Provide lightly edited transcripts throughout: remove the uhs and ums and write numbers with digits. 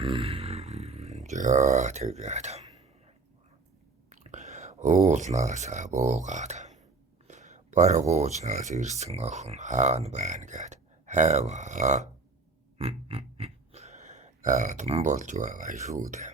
За тэгээд уулнаасаа буугаад баргуужнаас ирсэн охин хаана байна гэд хайваа. Наадам болж байгаа шүү дээ.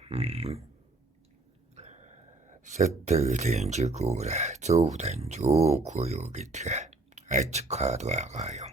Сэтгэлийн жигүүр зөв данжуугүй юу гэдгээ ажихад байгаа юм.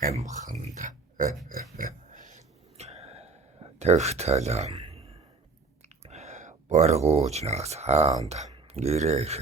Амханда. Тэгтэл баргуужнаас хаанд гэрэх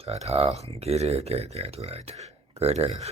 за таахан гэрээгээд байдаг. Гэрэх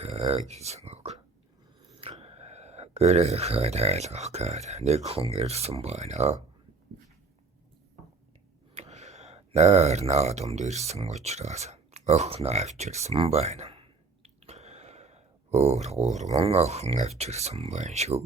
гэсэн үг. Гэрэх тайлгах гээд нэг хүн ирсэн байна. Наар наадамд ирсэн учраас охин авчирсан байна. Гурван охин авчирсан байна шүү.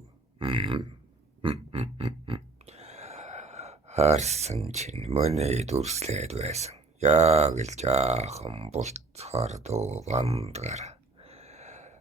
Харсан чинь мөний дүрслээд байсан. Яг л жаахан булцхаар дуу вандгаар.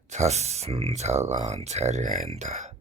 Цасан цагаан царайнда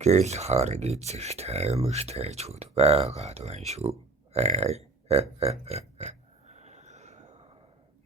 гэл хараг эцэгт эмэгтэйчүүд байгаад байна шүү.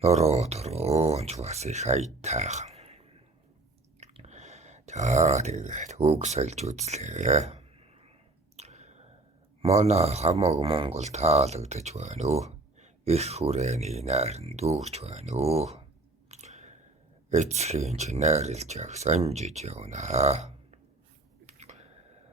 Норооч бас их айтайхан. За тэгээд үгсэлж үзлээ. Манай хамаг Монгол таалагдаж байна уу? Их хүрээний найран дүүрч байна уу? Эцгийн чинь найрлж явах санжиж явна.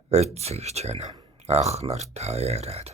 Эцэг чинь ах нартаа яриад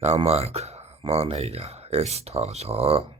намайг манайг эстолоо.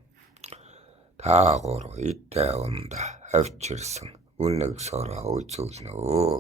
Таагур идэ унда авчирсан үнэг сороо үзүүлнэ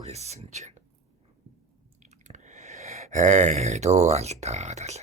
гэсэн чинь. Дуалтаад л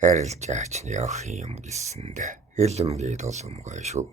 арилжаач явах юм гэсэндэ хэлэмгээд оломгой шүү.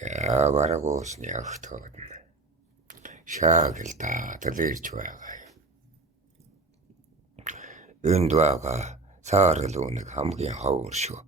За баргуусны ахтууд шаагалдаад л ирж байгаа юм. Энд байгаа саарл үнэг хамгийн ховор шүү.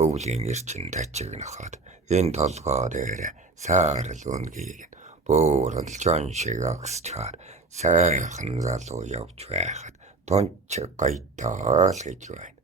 Өвлийн эрчин тачигнахад энэ толгой дээр саарл үнгийг буурал жон шиг агсчаад сайхан залуу явж байхад тунч гайтаал гэж байна.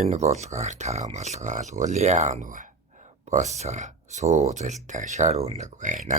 Энэ болгоор таамалгаал улианва бас суузалтай шар үнэг байна.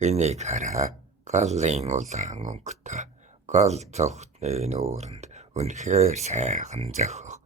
Энийг хараа галын улаан өнгөтэй гал цогтны нүүрэнд үнэхээр сайхан зохих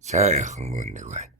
сайхан үнэг байна.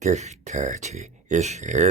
Гэхдээ чи их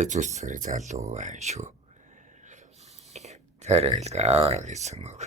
зүсэр залуу байна шүү. Тэрэлгээ гэсэн үг.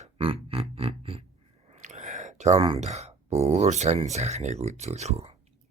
Чамд бүр сонь сайхныг үзүүлэх үү?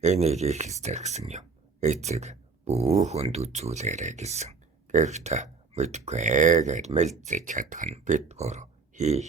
Энийг их зэрэгсэн юм. Эцэг бүхэнд үзүүлээрэй гэсэн. Гэхдээ мэдгүй гэд мэлзэж чадах нь бид гур хи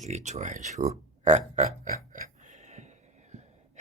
гэж байна шүү.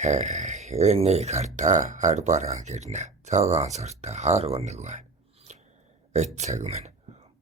Энийг хартаа харбараа гэрнэ. Цагаан сарта хар үнэг байна. Эцэг минь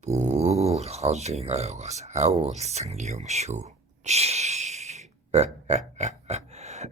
бүр холын ойгоос авуулсан юм шүү.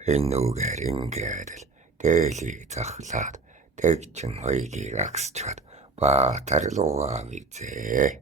Энэ үгээр ингээд л дээлийг захлаад тэгчин хоёгийг агсчаад баатарлуугаа визээ.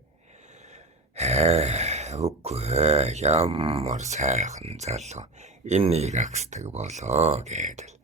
Үгүй ямар сайхан залуу энийг агсдаг болоо гэдэл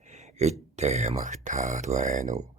эдтэй магтаад байна уу?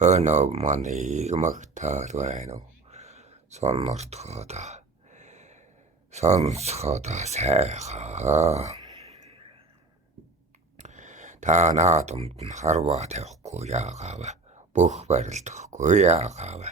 Өнөө маныг магтаад байна уу? Сонсоход сайхан. Та наадамд нь харваа тавихгүй яагаав? Бүх барилдахгүй яагаав?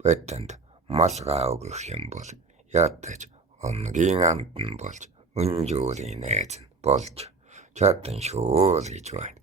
Бидэнд малгай өгөх юм бол ядаж онгийн амтан болж өнжүүлийн найз нь болж чадан шүү л гэж байна.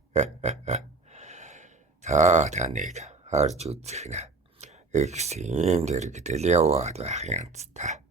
Таныг харж үзэх нэ. Эксийн дэрэгдэл яваад байх янзтай.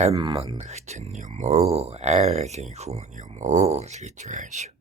Амманах чинь юм уу? Айлын хүн юм уу л гэж байна шүү.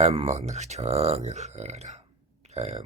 Амманах чагаар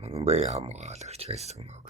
мөнгө хамгаалагч гэсэн үг.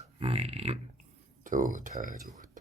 Түү таажууд.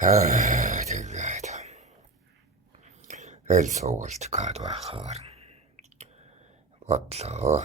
Тэгээд хэл суулж гад байхаар бодлоо.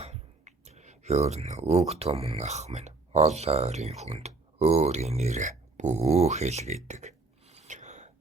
Ер нь үг туман ах минь олоорын хүнд өөрийн нэрэ бүх хэлгээдэг.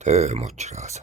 Тэм учраас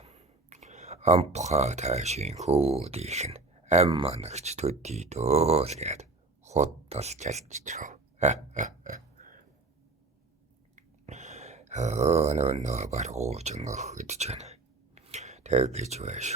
ампха таашийн хүүдийнх нь ам манагч төдий дөөл гээд хуттал чалччихв. Нөө баруужин охидж байна. Тэгэж байш.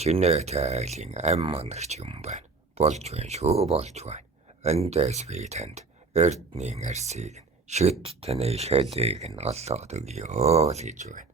Чинээ тайлын ам манагч юм байна. Болж байна шүү, болж байна. Эндээс би танд эрдний арсыг шид таны шалыг нь олоод өгье л гэж байна.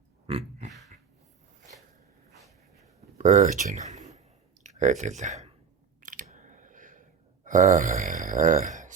Бэчин хэлэлээ.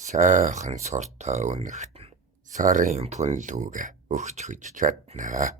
Сайхан сортой өнөхт нь сарын пүнлүүгээ өгч хүч чаднаа.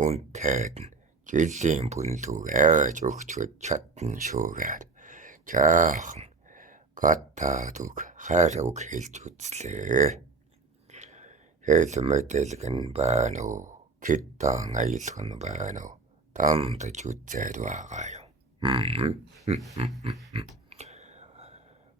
Үнтэд нь жилийн пүнлүүгээ ээж өгч хүч чадна шүүгээд. Жаахан гатаад үг хайр үг хэлж үзлээ. Хэл мэдээлэг нь байна уу? Китан аялах нь байна уу? Дандаж үзээд байгаа юм.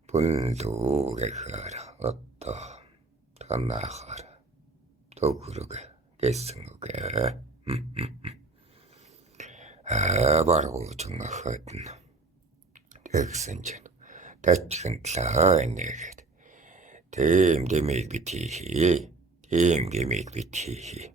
Пүнлүү гэхээр одоо танахаар төгрөг гэсэн үг. Баруужин охид нь тэгсэн чинь тачхан тлаа нэгэд. Тийм дэмийг бит хийхий. Тийм гэмийг бит хийхий.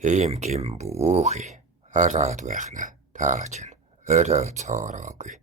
Тийм гэм бүхий. Хараад байхна таа чинь өрөө цоороогүй.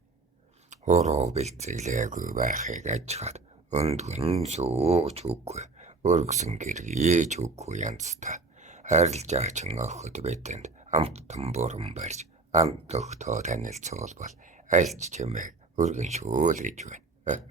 Хуруу бэлцэлээгүй байхыг ажихад өндгөн сууж үгүй. Өргсөн гэргийж үгүй янзтай. Харилж аачин охид битэнд амттан буран барьж амт өгтөө танилцуулбал альч чимээг өргөн шүүл гэж байна.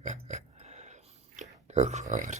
Тэгэхээр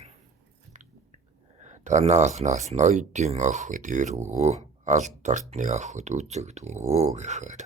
танаахнаас ноёдын охид ирүү, алт ортны охид үзэгдвүү гэхэд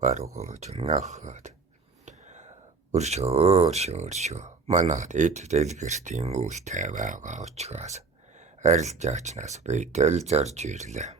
баруужин охид өршөө манад эд дэлгэртийн үйлтэй байгаа учраас арилж аачнаас би тэл зорж ирлээ.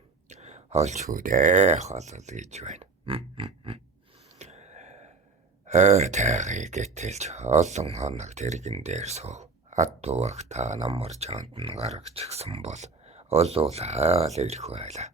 Холчхүүдээ халал гэж байна. Тайгыг гэтэлж олон хоног тэргэн дээр суув. Хатуух та намар чанд нь гаргачихсан бол олуул хаал ирэх байла.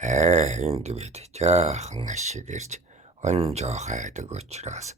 Энд бид жаахан ашиг ирж онжоо хайдаг учраас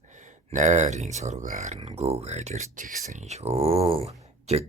найрын сургаар нь гүүгээд ирчихсэн шүү. Жиг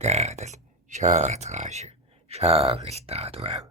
гадал шаацгааш шаагалтаад байв.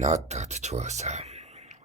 Надад ч баса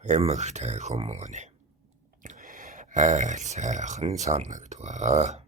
эмэгтэй хүмүүний сайхан санагдваа.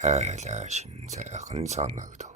Айлашин сайхан санагдав.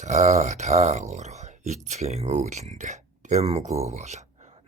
За таагаар эцгийн үүлэндээ дэмгүй бол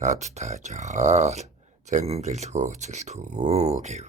над таажаал зэнгэл хөөцөлтөө гэв.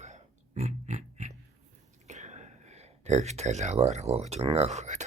Тэгтэл авааргуужин охид.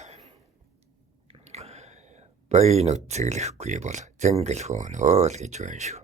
Байн үцэглэхгүй бол зэнгэл хөөнөө л гэж байна шүү.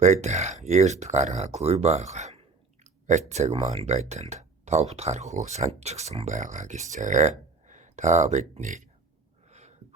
Бид эрд гараагүй байгаа. Эцэг маань байданд товт хархуу санчсан байгаа гэсэн. Та биднийг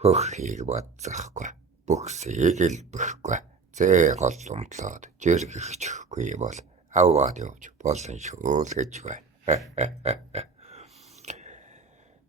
хөхийг бадцахгүй, бүхсийг илбэхгүй, зээ голломтлоод жиргэгчихгүй бол аваад явж болно шүү л гэж байна.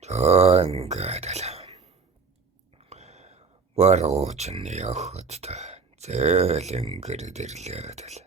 Ингээд л баруучны охидтой зээлэн гэрдэрлээд л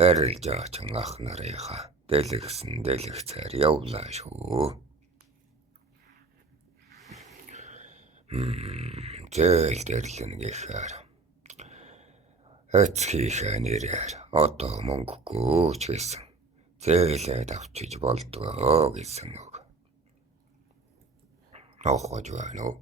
арилж аачин ах нарынхаа дэлгэцээр явлаа шүү. Зээл дэрлэн гэхээр эцгийнхээ нэрээр одоо мөнгөгүй ч гэсэн зээлээд авчиж болдгоо гэсэн үг. Нохож байна уу?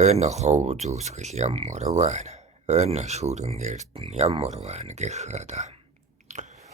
Энэ хов зүсгэл ямар байна? Энэ шүрэн эрдэн ямар байна гэхэд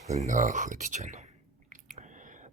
өнөөхөд чинь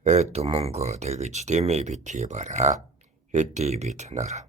эд мөнгө тэгж дэмий битгий бараа. Хэдий бит нар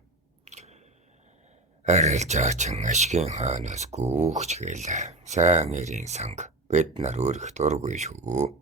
арилж аачин ашгийн хаанаас гүүгч гээл сайн нэрийн санг бид нар өрх дургүй шүү.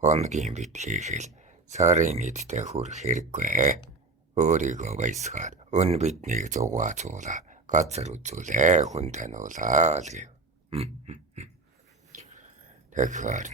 хоногийн бит хийхэл сарын эдтэй хүрэх хэрэггүй. Өөрийгөө баясгаад өн биднийг зугаацуулаа газар үзүүлээ хүн таниулаа л гэв. Тэгэхээр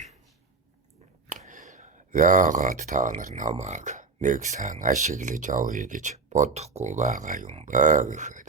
яагаад та нар намайг нэг сан ашиглаж авъя гэж бодохгүй байгаа юм бэ гэхэд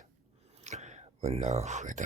өнөөхөд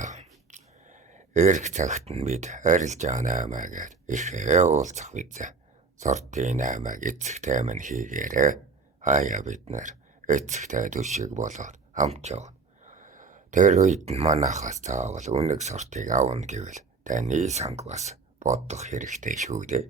эрг цагт нь бид арилжаа 8-аад ихээ уулзах визээ сортын 8-аг эцэгтэй минь хийгээрээ хаяа бид нар эцэгтэй төшиг болоод хамт явна. Тэр үед нь манайхаас заавал үнэг сортыг авна гэвэл таны санг бас бодох хэрэгтэй шүү дээ.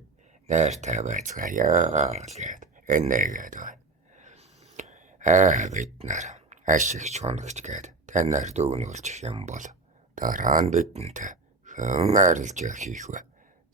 Найртай байцгаая л гээд энэгээд байна. Бид нар ашиг чунагч гээд танаар дүгнүүлчих юм бол дараа нь бидэнтэй хэн арилжаа хийх вэ?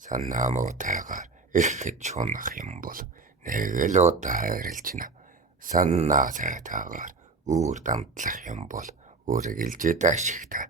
Санаа муутайгаар ихэд чунах юм бол нэг л удаа арилжна. Санаа сайтаагаар үүр дамтлах юм бол үргэлжид ашигтай.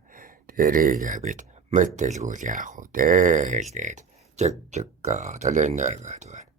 Тэрийг бид мэдээлгүй яах вэ дээлгээд жиг гадалнаагаад байна.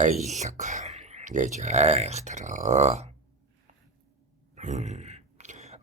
Айлаг гэж айхтраа.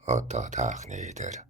Одоо таахны дээр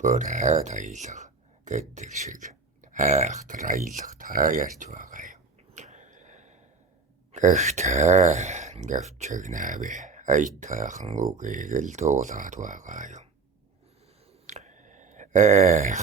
бүр айлаг гэдэг шиг айхтар айлах та ярьж байгаа юм. Гэхдээ гэвчэг нээвэ айтайхан үгийг л дуулаад байгаа юм.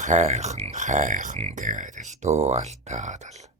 Хайхан гэдэл дуалтаад л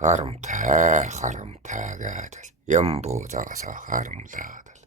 харамтай гэдэл ямбуузаасаа харамлаад л.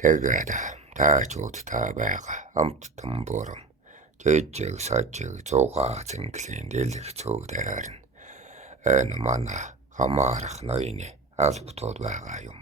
Тэгээд таачууд та байгаа амттан бүрэн жижиг сажиг зугаа зингэлийн дэлэх цүүдээр нь энэ манай хамаарах ноёны албатууд байгаа юм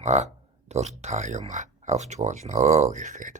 дуртай юм авч болно гэхэд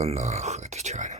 өнөөхөд чана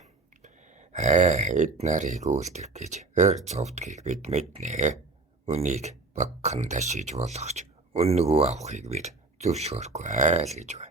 эднэрийг үлдэх гэж зовдгийг бид мэднэ. Үнийг багхан ташиж болгоч үнэгүй авахыг бид зөвшөөрөхгүй л гэж байна.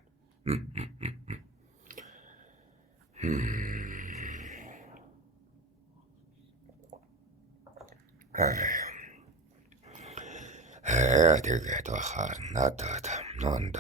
Тэгээд бахаар надад нонд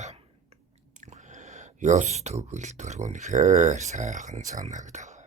ёс төгөлдөр үнэхээр сайхан санагдав.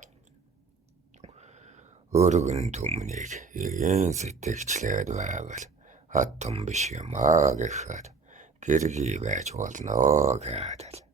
Өргөн түмнийг ийм сэтгэгчлээд байвал хатан биш юм гэхэд гэргий байж болно гэдэг.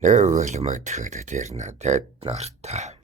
Нэгэл мэдхэд тэр надад нартай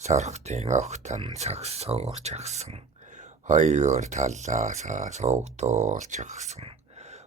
сархтын огтон цагс суурч агсан хоёр талаасаа суугдуулж агсан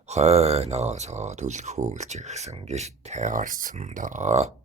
хойноосоо түлхүүлж агсан гэртээ орсон доо.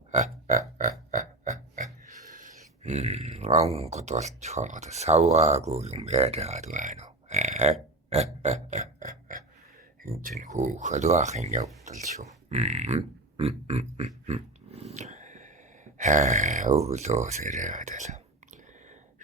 Онгод болчиход саваагүй юм яриад байна уу? Энэ чинь хүүхэд байхын явдал шүү. Өглөөс ирээдэл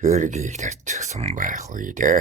хэргийг тарчихсан байх үедээ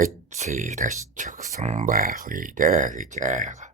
эцсийг тарчихсан байх үедээ гэж айгаа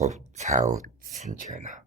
хувцаа утсан ч байна.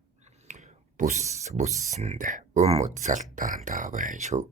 Буссэндэ өмөд салтаантаа байна шүү.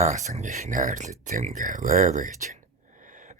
Яасан их найрлалцэнгээ вэвэ чинь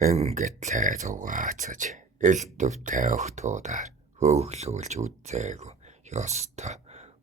ингээд л зугаацаж элдвтэй охтуудаар хөглүүлж үзээгүй ёстой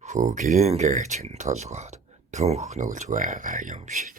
хөгийн чин толгойд төнхнүүлж байгаа юм шиг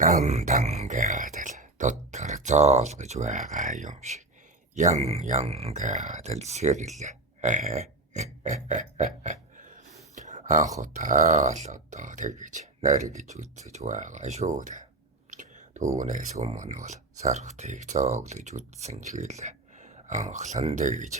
дандан гэдэл дотор зоолгож байгаа юм шиг ян гэдэл сэрлээ. Анхудаа л одоо тэгэж наригж үзэж байгаа шүү дээ. Түүнээс өмнө бол сархтыг зооглож үзсэн чиглээ анхлан дэгэж.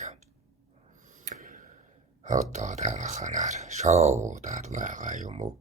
Одоо тааханаар шоудаад байгаа юм уу?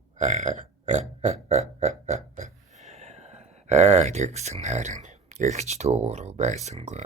Тэгсэн харин эгч тууруу байсангүй.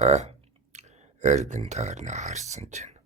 Эргэн тойрноо харсан чинь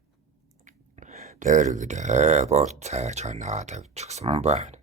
дэрэгдээ борцаа чанаа тавьчихсан байна.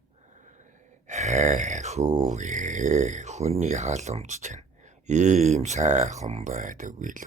Хүний халамж чинь ийм сайхан байдаггүй л.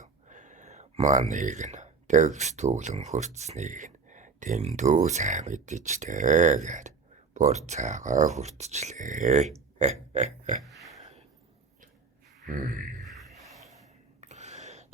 Маныг нь текстүүлэн хурцсныг Тэмдүү сайн мэдчихтэй гэд бүр цаагаа хүртчлээ.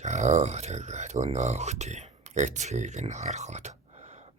За тэгээд өнөөхти эцгийг нь харахад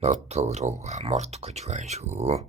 нутг руугаа мордох гэж байна шүү.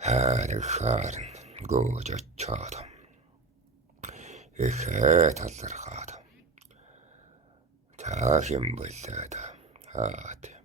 Харахаар гүйж очоод ихээ талархаад та хэм болоод тийм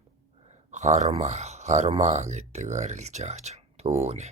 хармаа гэдэг арилж аач түүний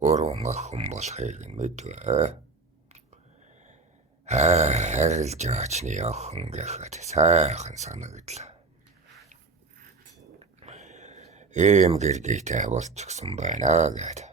3 охин болохыг нь мэдвэ. Арилж аачны охин гэхэд сайхан санагдлаа. Ийм гэргийтэй болчихсон байна гэд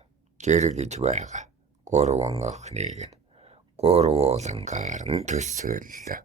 жиргэж байгаа 3 охиныг нь 3 уулангаар нь төсөөллөө.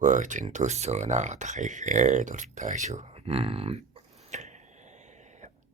Вөөчн төсөө наадах ихээ дуртай шүү.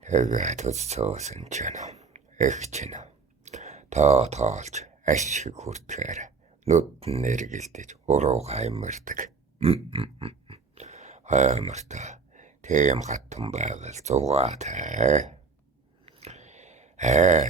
Тэгээд төсөөсөн чинь их чинь тоолж ашиг хүртэхээр нүд нь эргэлдэж урууга имэрдэг. Хаймартай тийм хатан байвал зугаатай.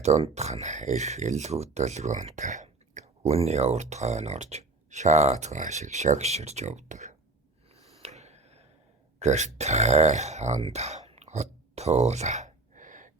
Дундх нь их илгүүдэлгөөнтэй хүний урд хойно орж шаацгаа шиг шагширж явдаг. Гэртэй анд оттуула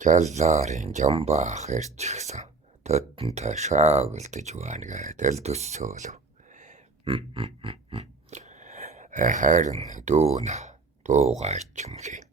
жалларын жамбаах ирчихсэн төдөнтэй шаагалдаж байна гэдэл төсөөлөв. Харин дүүн дуугайчмхи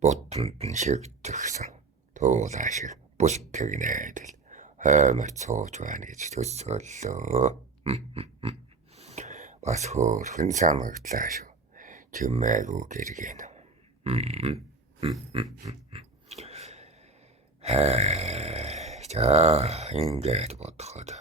бутанд нь шигдчихсэн туулаа шиг бүлтгэгнэдэл хаймарт сууж байна гэж төсөөллөө. Бас хөөрхөн санагдлаа шүү. Чимээгүй гэргэн. За ингээд бодоход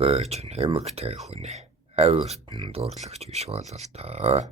бөөч нэмэгтэй хүний авирт нь дурлагч биш болол та.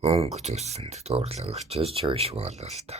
Өнгө төсөнд дурлагч биш болол та.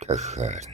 Тэгэхээр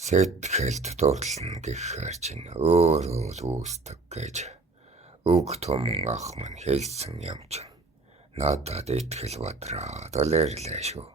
сэтгэлд дурлна гэхээр чинь өөрөө л үүсдэг гэж үг түмэн ах маань хэлсэн юм чинь надад итгэл бодроод ирлээ шүү.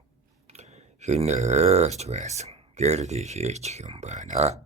Хинээрч байсан гэрдий хийчих юм байна.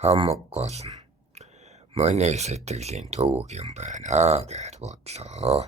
Хамаг гол нь миний сэтгэлийн төвөг юм байна гэд бодлоо.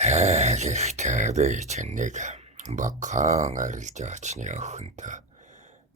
Гэхдээ би чинь нэг багаан арилж аачны охинтой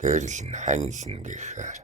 гэрэл нь ханилна гэхээр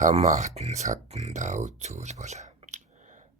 хамаатан садандаа үзүүл бол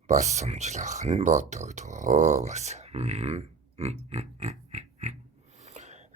бас сумжлах нь бодогдвоо бас.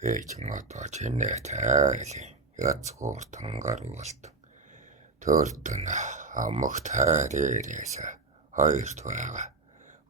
Ээжин одоо чинээтэй язгууртан гарвалт төрдөн амагтай дээрээс хоёрт байгаа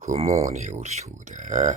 хүмүүний үршүүдээ.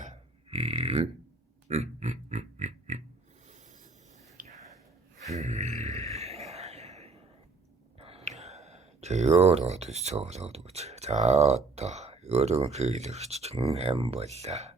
Тэөрөд соолоод үз. За одоо ерөнхийлөгч чинь хэм боллаа.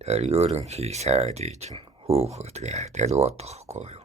Тэр ерөнхий сайдын чинь хүүхэд гэдэл бодохгүй юу.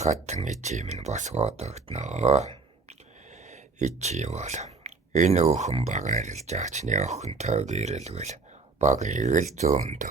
Хатан ичим нь бас бодогдноо. Ичи бол энэ өхөн баг арилж аачны охинтой гэрэлвэл багыг л зөөнд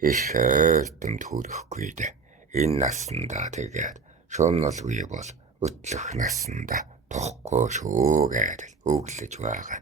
их эрдэмд хүрэхгүй дээ. Энэ насандаа тэгээд шунналгүй бол өтлөх насандаа тохгүй шүү гэдэл өглөж байгаа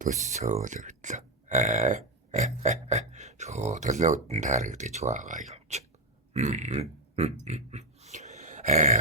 төсөөлөгдлөө. Шууд л нүдэнд харагдаж байгаа юм чи.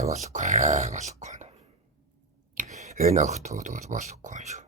Болохгүй. Энэ охтууд бол болохгүй шүү.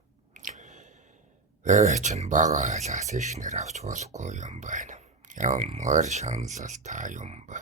Чин багаалаас ихнэр авч болохгүй юм байна. Ямар шаналлалтай юм ба.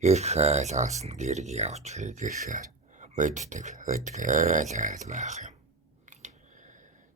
Их хайлаас нь гэрги авчихыг гэхээр мэддэг хөдгөөл байх юм.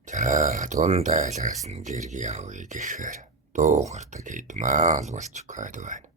За дунд айлаас нь гэрги авъя гэхээр дуугардаг идмаал болчихгүй байна.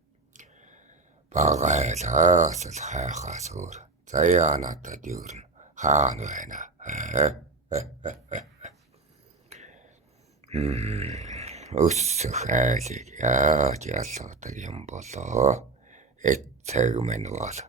Багаалаас л хайхаас өөр заяа надад юурн хаан байна. Өссөх айлыг яаж ялгадаг юм болоо. Эцэг минь бол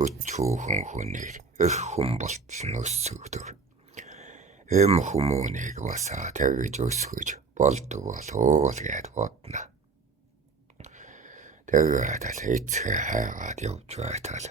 өчүүхэн хүнийг их хүн болтол өссөгдөг. Эм хүмүүнийг басаа тэгж өсгөж болдог болов л гэд бодно. Тэгээд л эцгээ хайгаад явж байтал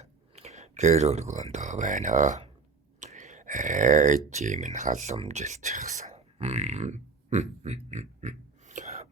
гэр өргөндөө байна. Эцэг минь халамжилчихсан.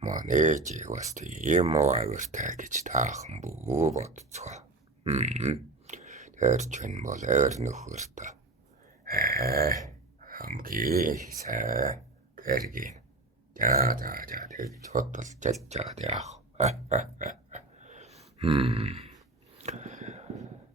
Манай ээжийг бас тийм авиртай гэж таахан бүү бодцгоо. Тэр чинь бол өр нөхөртөө. Хамгийн сайн гэргийн. За тэгж бодол жалж жаад яах.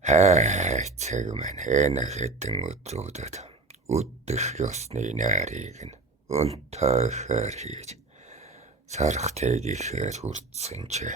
Эцэг минь энэ хэдэн өдрүүдэд үдэх ёсны найрыг нь өнтөөхөр хийж сархтыг ихээр хүртсэн чи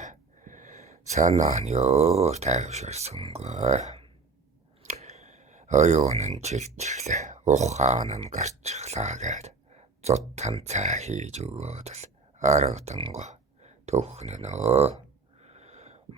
санаа нь ёор тайвширсангүй. Оюун нь жилчихлээ, ухаан нь гарчихлаа гэд зуттан цай хийж өгөөд л аргадангой төхнөнөө.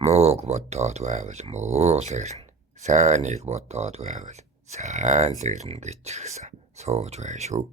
Мууг бодоод байвал муу л ирнэ, сайныг бодоод байвал сайн л ирнэ гэчихсэн сууж бай шүү.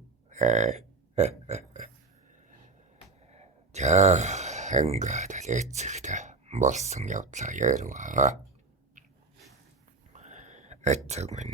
За ингээд л эцэгтэй болсон явдлаа ярваа. Эцэг минь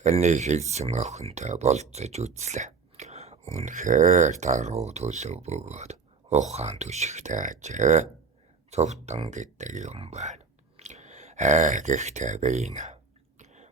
таны хэлсэн охинтой болцож үзлээ. Үнэхээр даруу төлөв бөгөөд ухаан түшигтэй ажээ. Цовтон гэдэг юм байна. Гэхдээ би энэ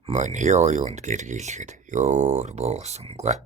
миний оюунд гэргийлэхэд ёор буусангүй.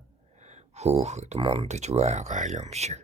Хүүхэд мундаж байгаа юм шиг,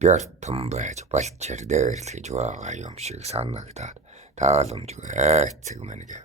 бяртан байж балчир дээрлэж байгаа юм шиг санагдаад тааламжгүй эцэг минь гэв.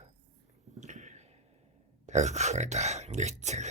Тэгэхэд эцэг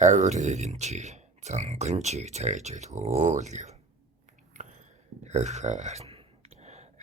авирыг нь чи занган чи цайжилгүй л гэв. Тэгэхээр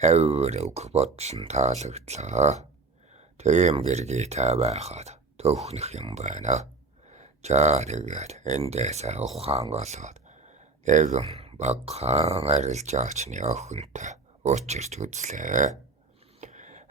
авир өг бодлон таалагдлаа. Тийм гэргийтэй байхад төхнөх юм байна. За тэгээд эндээсээ ухаан болоод тэгэн багхан арилж аачны охинтой учирч үзлээ.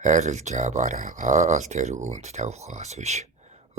Арилжаа бараагаал тэргүүнд тавихаас биш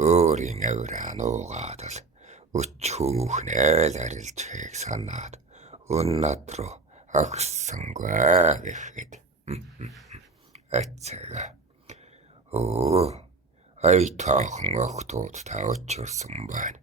өөрийн авираа нуугаад л өчүүхнээ л арилжахыг санаад өннад руу агссангүй гэхэд эцэг ай таахан охтууд та учирсан байна.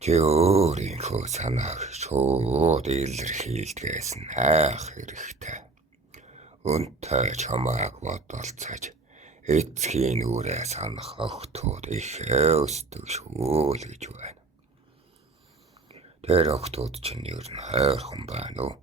Чи өөрийнхөө санааг шууд илэрхийлдгээс нь хайх хэрэгтэй. Өнтэй чамааг бодолцож эцгийн үрээ санах охтууд их өсдөг шүү л гэж байна. Тэр охтууд чинь ер нь хайрхан байна уу?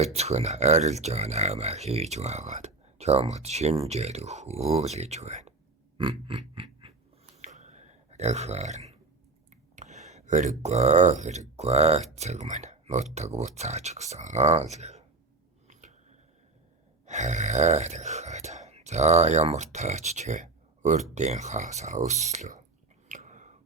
Эцэг нь арилжаа намаа хийж байгаад чамд шинжээд өгөө л гэж байна. Тэгэхээр хэрэггүй эцэг минь нутаг буцаач гэсэн л гэв. Тэгэхээр за ямар тач чи урдын хаасаа өслөө.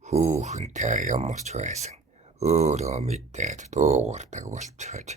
Хүүхэнтэй ямар ч байсан өөрөө мэдээд дуугардаг болчихож.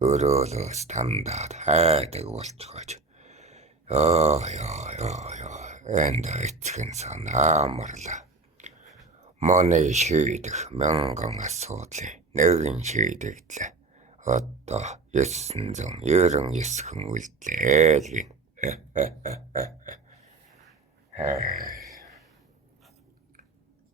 Өрөөлөөс тандаад хайдаг болчихож. Энд эцэг нь санаа амарлаа. Манай шийдэх мянган асуудлыг нэгэн шийдэгдлээ. Одоо 999 хүн үлдлээ л гин.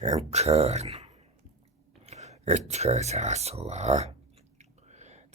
Эцэг эцгээс асууа.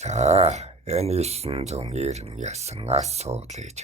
За энэ 990 ясан асуудлыг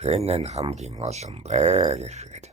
хэн нь хамгийн олон бэ гэхэд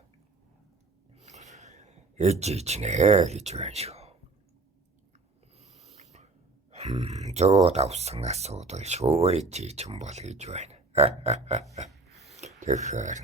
ээжичнэ гэж байна шүү. Зод авсан асуудал шүү ээжич юм бол гэж байна. Тэгэхээр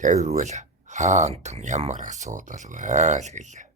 тэгвэл хаантан ямар асуудал вэ гэлээ.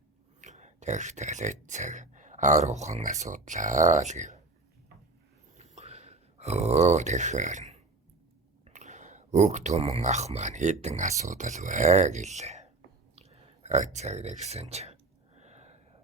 Тэгтэл эцэг 10 асуудлаа л гэв. Тэгэхээр үг түмэн ах маань хэдэн асуудал вэ гэлээ. Эцэг гэсэн чи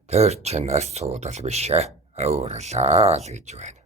тэр чинь асуудал биш ээ. авуурлаа л гэж байна.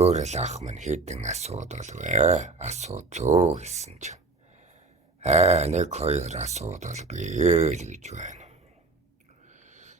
Өөрөө л ах минь хэдэн асуудал вэ? Асуудлоо гэсэн чинь. Нэг хоёр асуудал бий л гэж байна.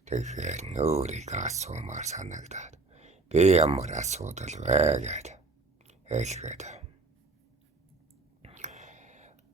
Тэгэхээр өөрийгөө асуумаар санагдаад би ямар асуудал вэ гэд хэлгээд.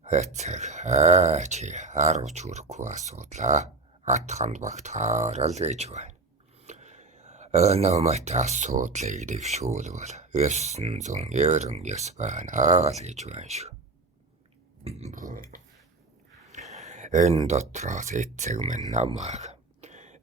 Хэцэг чи 10 хүрэхгүй асуудлаа. Атханд багтахаар л гэж байна. Намайг асуудлыг дэвшүүлвэл 999 байна л гэж байна шүү. Энэ дотроос эцэг минь намайг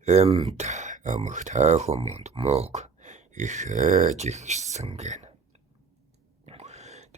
эмт өмгтэй хүмүүнд мөг ихэж ихсэн гэнэ.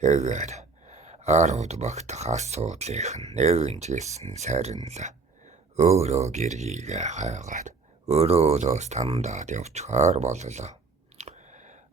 Тэгээд 10-д багтах асуудлынх нь нэгэн ч гэсэн сарин л өөрөө гэргийгээ хайгаад өрөөлөөс тандаад явчихаар боллоо.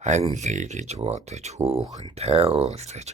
Анлий гэж бодож хүүхэнтэй уулзаж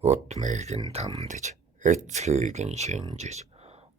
удмыг нь тандаж эцгийг нь шинжиж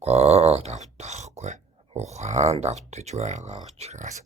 гоод автахгүй ухаанд автаж байгаа учраас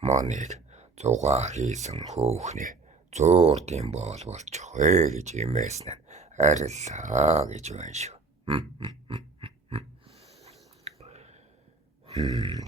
маныг зугаа хийсэн хөөхний зуурдын боол болчих вэ гэж имээсэн нь ариллаа гэж байна шүү.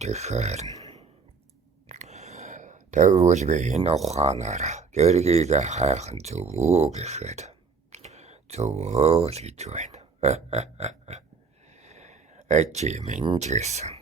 Тэгэхээр тэгвэл би энэ ухаанаараа гэргийгээ хайхан зөв үү гэхэд зөв л гэж байна. Эцэг минь гэсэн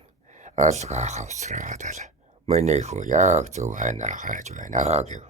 алгаа хавсраад л миний хүү яг зөв хайнаа хайж байна гэв.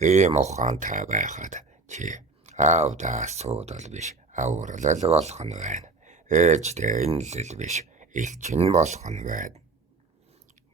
Ийм ухаантай байхад чи аавда асуудал биш авралал болох нь байна. Ээждээ инлэл биш элчин болох нь байна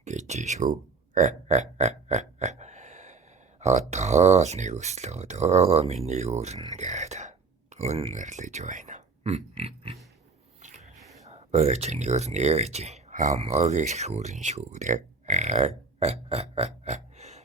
гэж шүү. Одоо л нэг өслөөдөө миний өрнө гээд үнэрлэж байна. Чинь өрнө чи хамаг их хүрэн шүү дээ.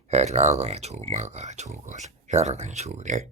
Хэрага чумага чугол хэргэн шүү дээ.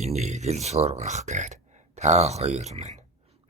Энийг л сургах гээд та хоёр минь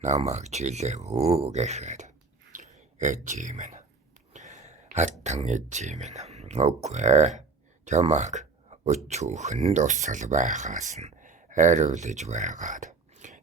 намайг жилээ үү гэхэд эцэг минь хаттан эцэг минь үгүй чамаг өчүүхэн дусал байхаас нь хариулж байгаад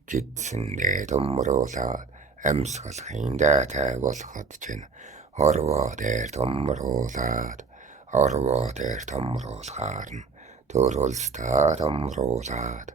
гидсэндээ томруулаад амьсгалахын дайтай болоход чинь хорвоо дээр томруулаад хорвоо дээр томруулахаар нь төрөлстөө томруулаад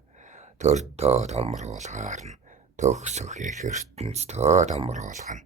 төртөө томруулахаар нь төгсөх их ертөнцөө томруулах нь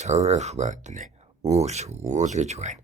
цөөх байтны үйл гэж байна.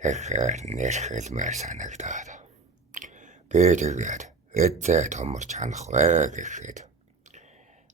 Тэгэхээр нэрхэлмээр санагдаад би тэгээд эцээ томорч ханах вэ гэхэд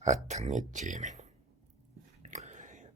хаттан эцэг минь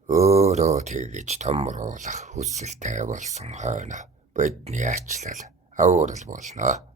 өөрөө тэгж томруулах хүсэлтэй болсон хойно бидний ачлал аврал болно.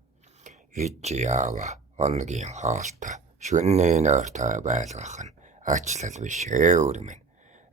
Ичи яава онгийн хаалта шүнний нойртой байлгах нь ачлал биш өөр минь.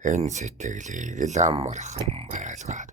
Энэ сэтгэлийг л амархан байлгаад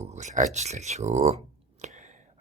өгвөл ачлал шүү.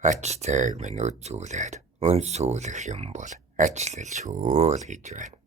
Ачтайг минь үзүүлээд үнсүүлэх юм бол ачлал шүү л гэж байна.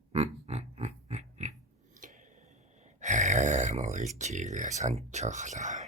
Мөөлчигээ санчахлаа.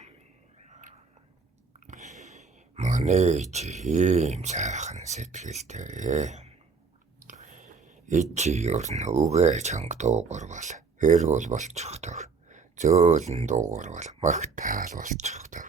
Манай чи ийм сайхан сэтгэлтэй. Ичи өрн үгээ чанга дуугар бол хэрүүл болчихдог. Зөөлн дуугар бол магтаал болчихдог.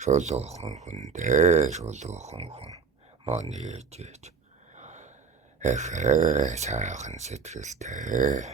Шулуухан хүн манай ичиж сайхан сэтгэлтэй.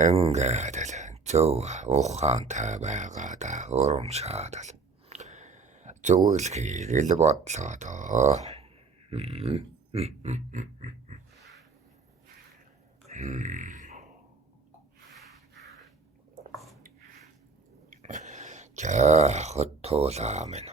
Ингээд л зөв ухаантай байгаадаа урамшаад л зөвлөхийг л бодлоо доо. За хөттүүлээ минь.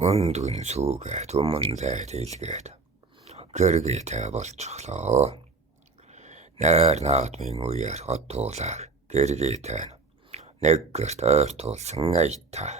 Үндүн сүгээ түмэнлээ дэлгээд гэргээтэй болчихлоо. Найр наадмын үеэр хөттүүлээ гэргээтэй нэг гэрт ойртуулсан аятаа.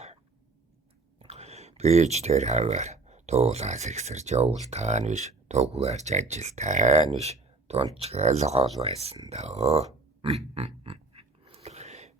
Бийж тэр хавар туулаас ихсэрч явуултаа нь биш Дугаарч ажилтай биш тунчгал гол байсан даа.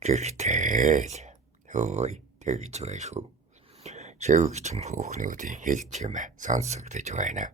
Гэхдээ л хөөе тэгж байна шүү. Шивгчэн хүүхнүүдийн хэлж юм сонсогдож байна.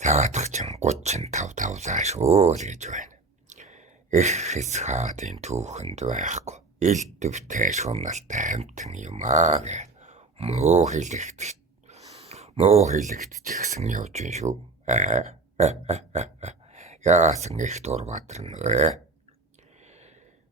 Цаадахчин 35 тавлаа шүү л гэж байна. Их хэс хаадын түүхэнд байхгүй. Илдэвтэй шуналтай амтан юм аа гэ. Муу хэлэгт ч гэсэн явж гин шүү. Яасан их Дурбаатар нэ.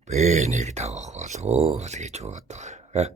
Би нэг тавах болов л гэж бодов. За.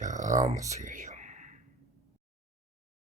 Ямси.